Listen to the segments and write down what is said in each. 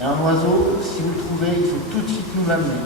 Et un oiseau, si vous le trouvez, il faut tout de suite nous l'amener.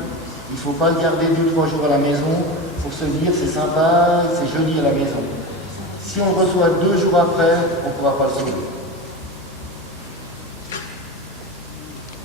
Il ne faut pas le garder 2-3 jours à la maison pour se dire c'est sympa, c'est joli à la maison. Si on le reçoit 2 jours après, on ne pourra pas le sauver.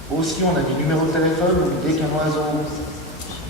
Aussi, on a des numéros de téléphone où dès qu'un oiseau,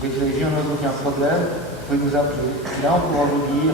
dès que vous avez vu un oiseau qui a un problème, vous pouvez nous appeler. Et là, on pourra vous dire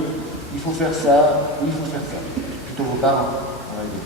il faut faire ça ou il faut faire ça. Plutôt vos parents, on va dire.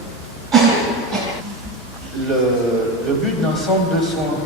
Le but d'un centre de soins,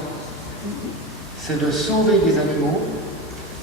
c'est de sauver des animaux,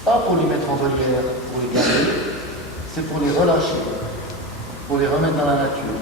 pas pour les mettre en volière, pour les garder, c'est pour les relâcher, pour les remettre dans la nature.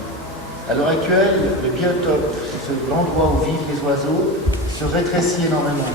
À l'heure actuelle, le biotope, c'est l'endroit où vivent les oiseaux, se rétrécit énormément.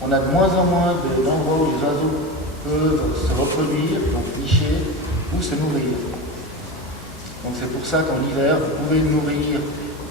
On a de moins en moins d'endroits où les oiseaux peuvent se reproduire, donc nicher, ou se nourrir. Donc c'est pour ça qu'en hiver, vous pouvez nourrir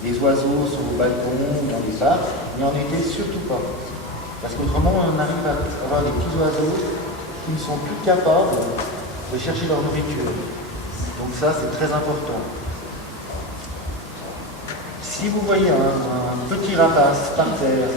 les oiseaux sur vos balcons, dans les parcs, mais en été, surtout pas. Parce qu'autrement, on arrive à avoir des petits oiseaux qui ne sont plus capables de chercher leur nourriture. Donc ça, c'est très important. Si vous voyez un petit rapace par terre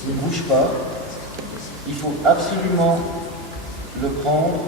qui ne bouge pas, il faut absolument le prendre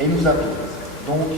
et nous appeler. Donc,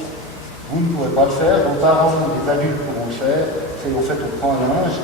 vous ne pourrez pas le faire, vos parents ou des adultes pourront le faire. C'est en fait, on prend un linge,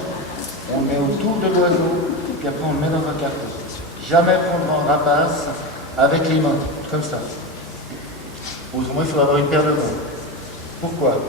on le met autour de l'oiseau, puis après on le met dans un carton. Jamais prendre un rapace avec les mains, comme ça. Autrement, il faut avoir une paire de mains. Pourquoi?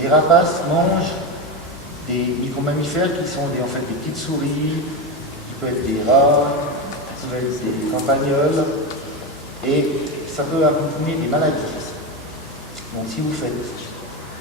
Les rapaces mangent des micro-mammifères qui sont en fait des petites souris, qui peuvent être des rats, qui peuvent être des campagnols, et ça peut amener des maladies. Donc si vous faites,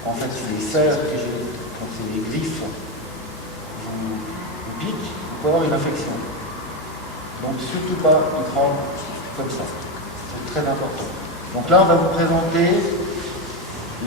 en fait c'est des cerfs, donc c'est des griffes, vous piquent, vous pouvez avoir une infection. Donc surtout pas y prendre comme ça, c'est très important. Donc là on va vous présenter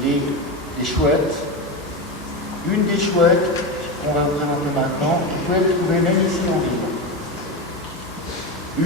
les chouettes. Une des chouettes qu'on va vous présenter maintenant, vous pouvez le trouver même ici en ville.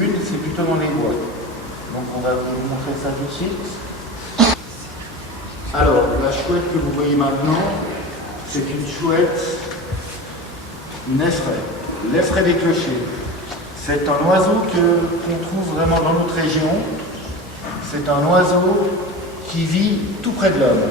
Une, c'est plutôt dans les bois. Donc on va vous montrer ça tout de suite. Alors, la chouette que vous voyez maintenant, c'est une chouette, une effraie, l'effraie des clochers. C'est un oiseau qu'on trouve vraiment dans notre région. C'est un oiseau qui vit tout près de l'homme,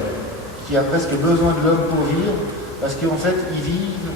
qui a presque besoin de l'homme pour vivre, parce qu'en fait, ils vivent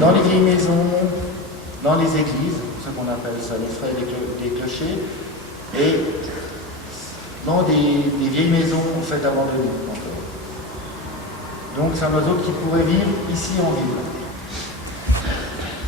dans les vieilles maisons, dans les églises, ce qu'on appelle ça l'effraie des clochers, et dans des vieilles maisons en fait abandonnées encore. Donc c'est un oiseau qui pourrait vivre ici en ville.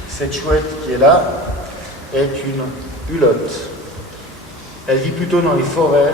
Cette chouette qui est là est une hulotte. Elle vit plutôt dans les forêts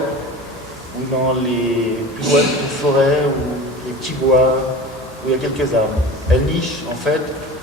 ou dans les plus loin de forêts ou les petits bois où il y a quelques arbres. Elle niche en fait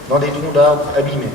dans des troncs d'arbres abîmés.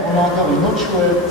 On a encore une autre chouette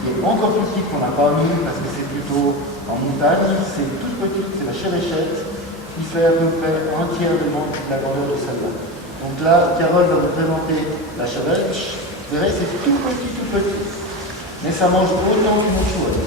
qui est encore plus petite qu'on n'a pas mis parce que c'est plutôt en montagne. C'est toute petite, c'est la chevêchette qui fait à peu près un tiers de la grandeur de celle-là. Donc là, Carole va vous présenter la chevêche. Vous verrez, c'est tout petit, tout petit. Mais ça mange autant qu'une autre chouette.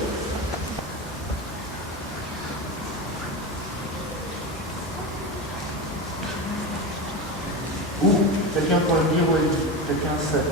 Ou, quelqu'un pourrait me dire, oui, quelqu'un sait.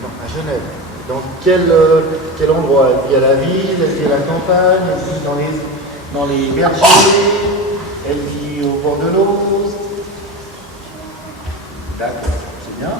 Non, à Genève. Dans quel endroit? Elle vit à la ville, elle vit à la campagne, elle vit dans les bergers, elle vit au bord de l'eau. D'accord, c'est bien.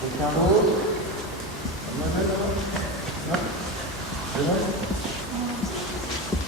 Quelqu'un d'autre? Non?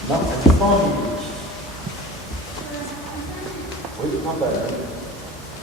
Non, elle n'est pas en ville. Oui, campagne.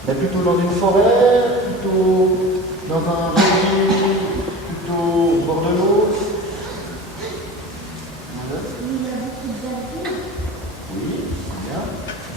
Mais plutôt dans une forêt, plutôt dans un verger, plutôt au bord de l'eau. Oui, c'est bien.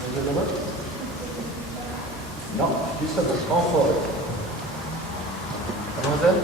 Vous êtes là-bas? Non, juste là-bas, en forêt. Mademoiselle?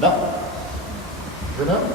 Non. Jeune homme?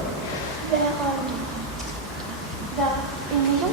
Vers une maison?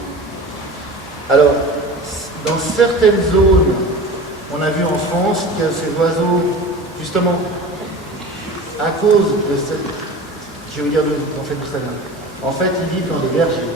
Alors, dans certaines zones, on a vu en France que ces oiseaux, justement, à cause de cette, je vais vous dire dans cette boussole, en fait, ils vivent dans des vergers.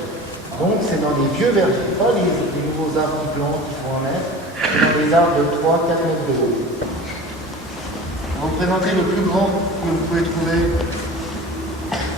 Donc, c'est dans des vieux vergers, pas les nouveaux arbres qui plantent, qui font 1 mètre, c'est dans des arbres de 3-4 mètres de haut. Je vais vous présenter le plus grand que vous pouvez trouver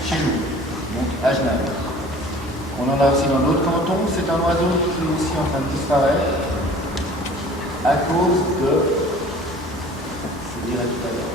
chez nous, donc à Genève. On en a aussi dans d'autres cantons. C'est un oiseau qui est aussi en train de disparaître à cause de, je dirais tout à l'heure,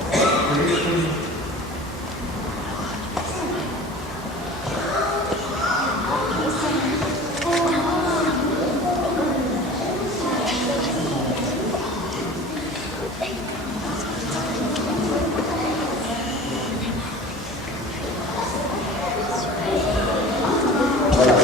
voilà.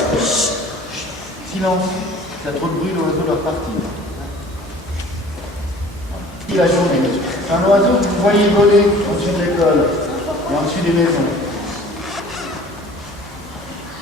Silence, s'il y a trop de bruit, l'oiseau doit partir. La journée. C'est un oiseau que vous voyez voler au-dessus de l'école et au-dessus des maisons.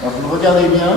Alors vous le regardez bien,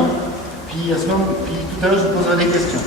puis à ce moment, puis tout à l'heure je vous poserai des questions.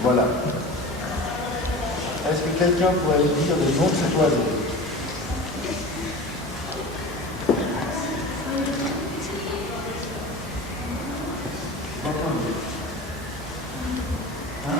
Voilà. Est-ce que quelqu'un pourrait dire le nom de cet oiseau? Hein?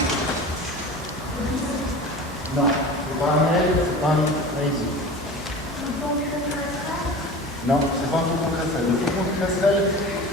Non, c'est pas un aigle, c'est pas un oiseau. Non, c'est pas un faucon cressel. Le faucon cressel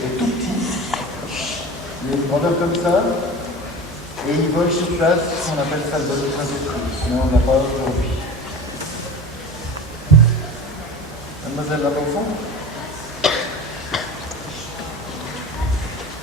est tout petit. Il est grandeur comme ça. Et il vole sur place, on appelle ça le vol de Saint-Esprit. Mais on n'a pas aujourd'hui. Mademoiselle la enfant?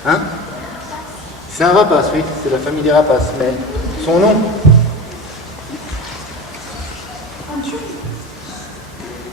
Hein? C'est un rapace, oui, c'est la famille des rapaces, mais son nom?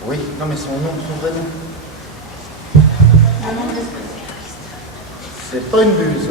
Oui, non mais son nom, son vrai nom. C'est pas une buse.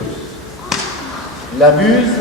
La buse,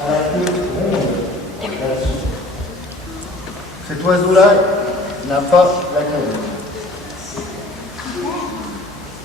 a la queue ronde là-dessous. Cet oiseau-là n'a pas la queue.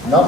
Non.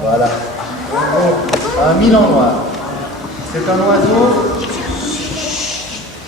Voilà. Un milan noir. C'est un oiseau.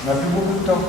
On n'a plus beaucoup de temps.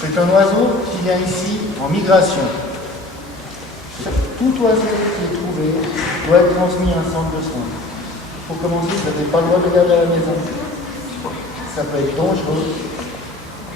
C'est un oiseau qui vient ici en migration. Tout oiseau qui est trouvé doit être transmis à un centre de soins. Pour commencer, vous n'avez pas le droit de le garder à la maison. Ça peut être dangereux.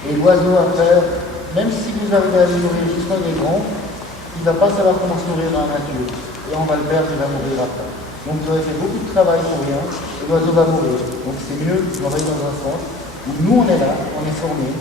Et l'oiseau à faire, même si vous arrivez à le nourrir jusqu'à des grands, il ne va pas savoir comment se nourrir dans la nature. Et on va le perdre, il va mourir après. Donc vous avez fait beaucoup de travail pour rien, et l'oiseau va mourir. Donc c'est mieux de l'envoyer dans un centre où nous on est là, on est formés.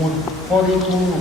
On prend des cours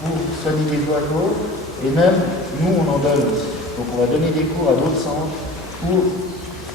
pour soigner les oiseaux et même nous on en donne. Donc on va donner des cours à d'autres centres pour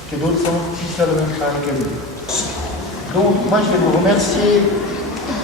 que d'autres centres puissent faire le même travail que nous. Donc moi je vais vous remercier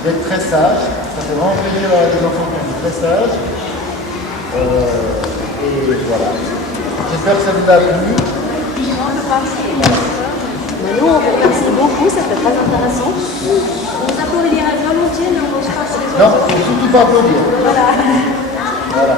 d'être très sages. Ça fait vraiment plaisir à des enfants qui sont très sages. Et voilà. J'espère que ça vous a plu. Nous, on vous remercie beaucoup, c'était très intéressant. On vous applaudirait volontiers, mais on ne pense pas que c'est les autres. Non, il ne faut surtout pas applaudir. Voilà. Voilà.